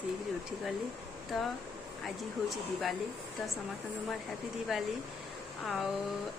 शीघ्र उठिगली। तो आज हूँ दिवाली, तो समस्त मोर हैप्पी दिवाली।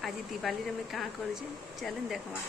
आज दिवाली में क्या करूँ चलन देखवा।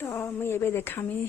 तो मुझे एबे देखामी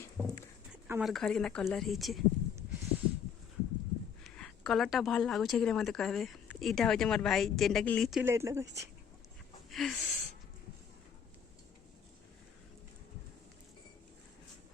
आमार घर के कलर ही कलरटा भल लगुच कि मत कहबे। इटा हो मोर भाई जेनटा कि लिचु लाइट लगे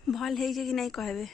भल है कि नहीं कहबे।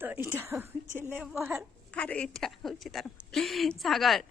तो इटा होचे लेबर और इटा होचे तार सागर।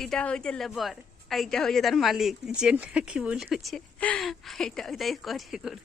इटा होचे लेबर और इटा होचे तार मालिक जेनटा कि बुलुचे इटा उदाई करे कर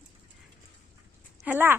हला।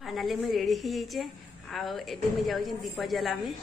फाइनली मैं रेडी हो जाइए आबे मैं जाऊँ दीप जला में।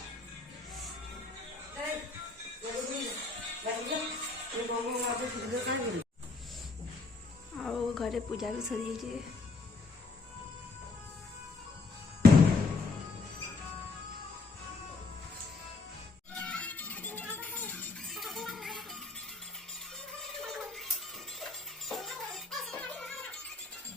घरे पूजा भी सरी जाइए।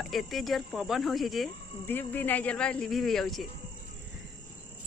एते जोर पवन हो दीप भी नहीं जलवा लिभि भी जाऊे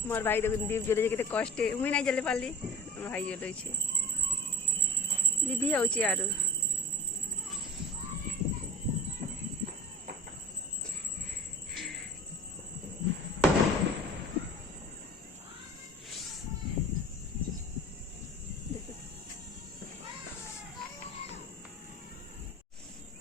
मोर भाई देख दीप जले के कष्ट मुई नहीं जले पाली भाई जले लिभि जाऊे आरु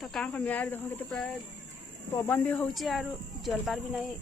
तो कहाँ कर यार देख के पूरा पवन भी होचे आरु जलबार भी नहीं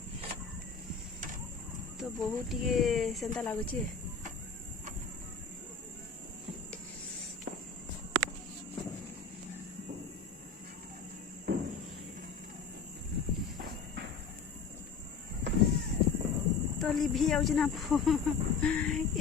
तो बहुत टे सेंता लगुचे तो लिभि जाऊे ना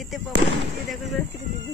एते पवन होचे देखो के लिभि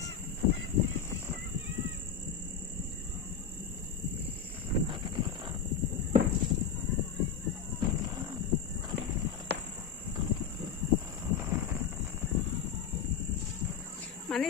माने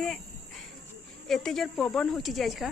एते जोर पवन हो आज का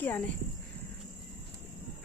क्या ने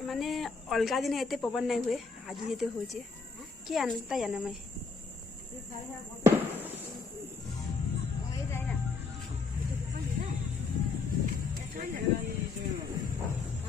माने अलगा दिन एते पवन नहीं हुए आज ये हो क्या ता जाने मैं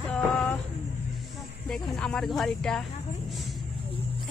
तो देखो आमार घर इटा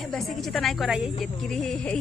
बेसी किसी तो नहीं कराई जितकी है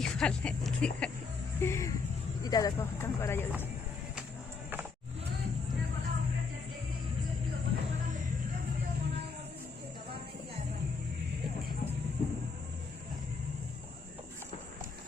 इटा देखो कम करा जाउछि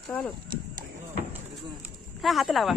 चलो हाथ लगवा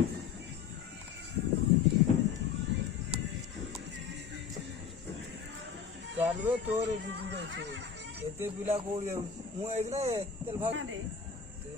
चालवे तोर एते पिला कोड जाउ मु आइला चल भाग ते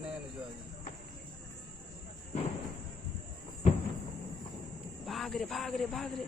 नहीं न जो भाग रे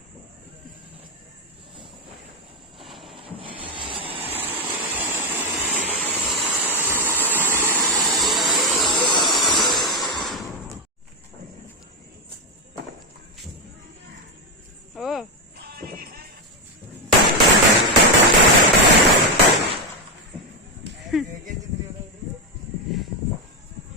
ओ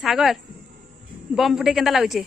सागर बम फुटे केंता लाଗୁଛି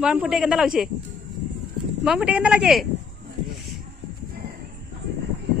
बम फुटे केंता लाଗୁଛି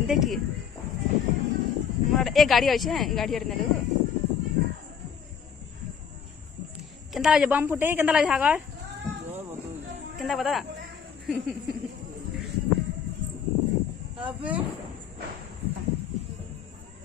देखिए मोर ए गाड़ी अछि है गाड़ी आर नेले केंता लागे बम फुटे केंता लागे सागर केंता बता अबे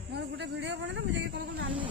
मोर गुटे वीडियो बने ना मुझे के कोन जाननी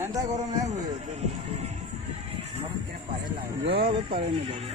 घंटा गरम है हुए मर के पारे लाए जो बे पारे नहीं लगे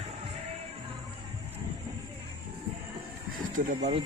तो रे बारूद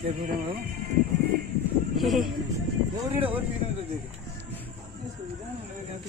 के फिर हम और फिर तो देख इस सुविधा में लगे तो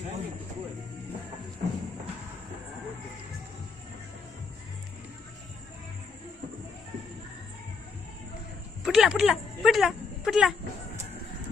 पुटला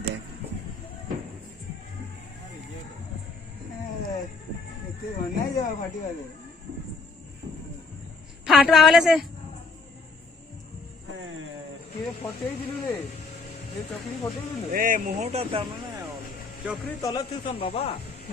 देख इतने बनना ही जाओ फाटवा वाले से ये फटे दिलु रे ये चकरी फटे दिलु ए मुहटा त माने चकरी तले थसन बाबा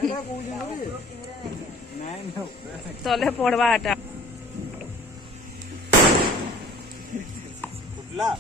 एटा को जन रे नहीं तले पड़वा हटा फुटला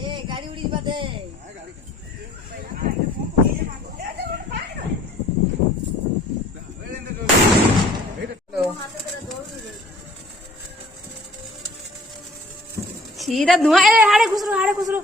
ए गाड़ी उड़ी बादे सीधा धुआं ए हाड़े खुसरो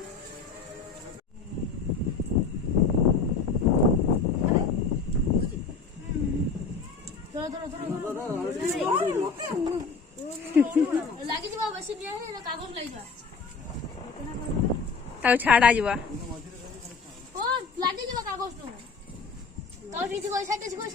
लागी जबा बस निया है ना कागज लाई जा ताऊ छाड़ा जीवा ओ लागी जबा कागज न तो पीछे को साइड को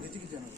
देखि कि जानो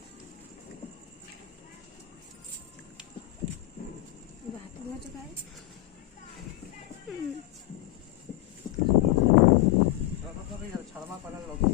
छाड़मा पाला लगे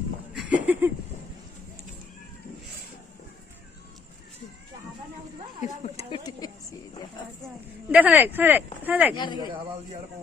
देख देख देख देख हवा उदी यार को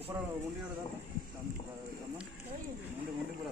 ऊपर मुंडी और दाम मुंडी पूरा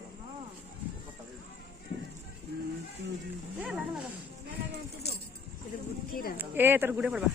ए तोर गुड़े पड़वा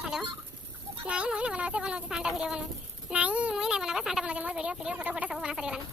हेलो नहीं मुई ना बनावे सांता वीडियो बनावे नहीं मुई ना बनावे सांता बनावे मोर वीडियो फोटो सब बना सके बना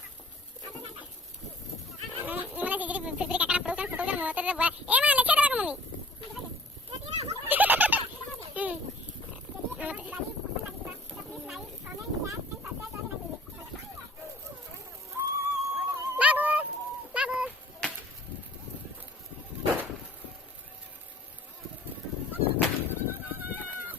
मने जिगरी फिर काका प्रोग्राम फोटो मोर ते ए मा लेखे देबा को मम्मी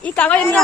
ई कागज ना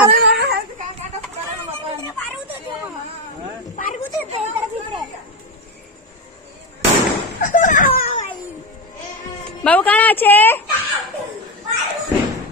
बाबू काना আছে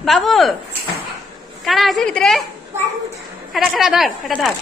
बाबू काना আছে ভিতরে খাড়া খাড়া ধর এটা ধর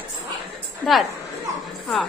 ধর হ্যাঁ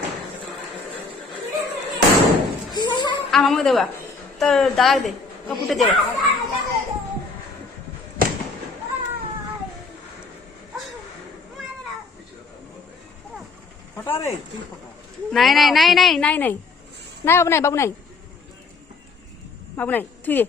আমাকে দেবা তো দাদা দে কপুটে দেবা फटा रे तीन फटा नहीं नहीं नहीं नहीं नहीं नहीं नहीं बाबू नहीं बाबू नहीं बाबू नहीं थी दे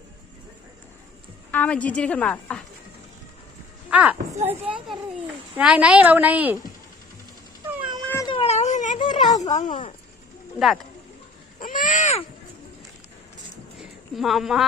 आ मैं जीजी कर मार आ सोचे कर रही नहीं नहीं बाबू नहीं मामा थोड़ा होने दो मामा डाक मामा मामा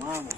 मामा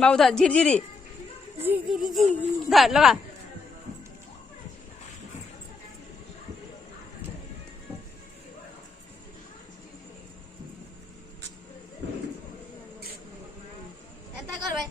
बाबू धर झिरझिरी धर लगा এটা করবে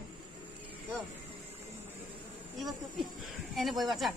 তো এই বস্তু এনে বই বাচ্চা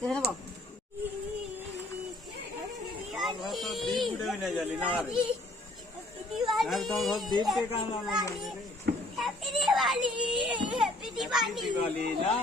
দেখে নেব तो दीप उड़े नहीं जली ना रे यार तो सब दीप के काम ना जली रे हैप्पी दिवाली दिवाली ना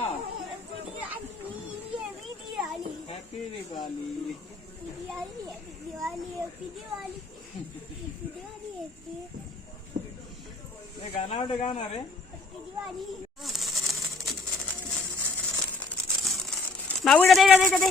हैप्पी दिवाली हैप्पी दिवाली ये गाना उठे गाना रे बाबू दे दे दे दे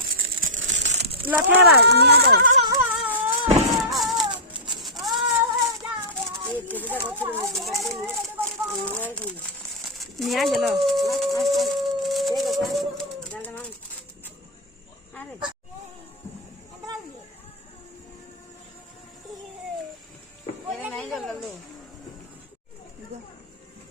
लथे बा निया दे निया चलो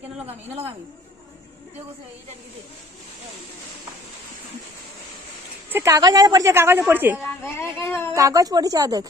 কেন লাগামি ইনা লাগামি দেখো সে এটা কি দে से कागज आया पड़ছে कागज पड़ছে कागज पड़ছে आ देख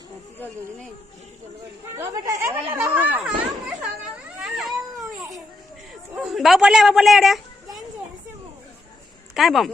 बाबू बोले अरे काय बम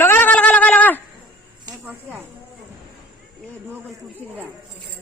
लगा लगा लगा लगा लगा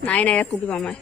नहीं नहीं कुकी मामा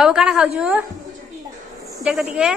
बाबू काना खाऊछु देख तो टिके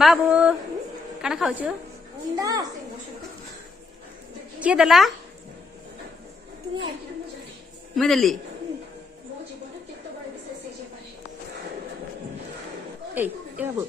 बाबू काना खाऊछु किए देला मुई देली ए बाबू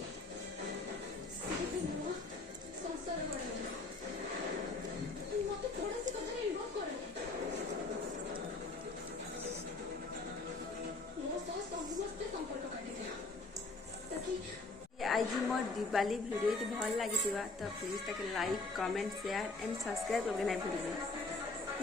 आज मोर दिवाली वीडियो तो भल लगी तो प्लीज तक like comment share and subscribe करके नहीं भूलिए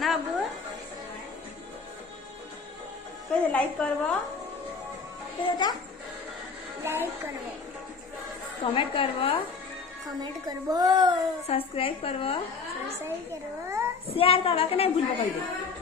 ना बाबू कहे लाइक करबो बेटा लाइक करबो कमेंट करबो सब्सक्राइब करबो शेयर करबा के नहीं भूलबो कहि दे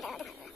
जाली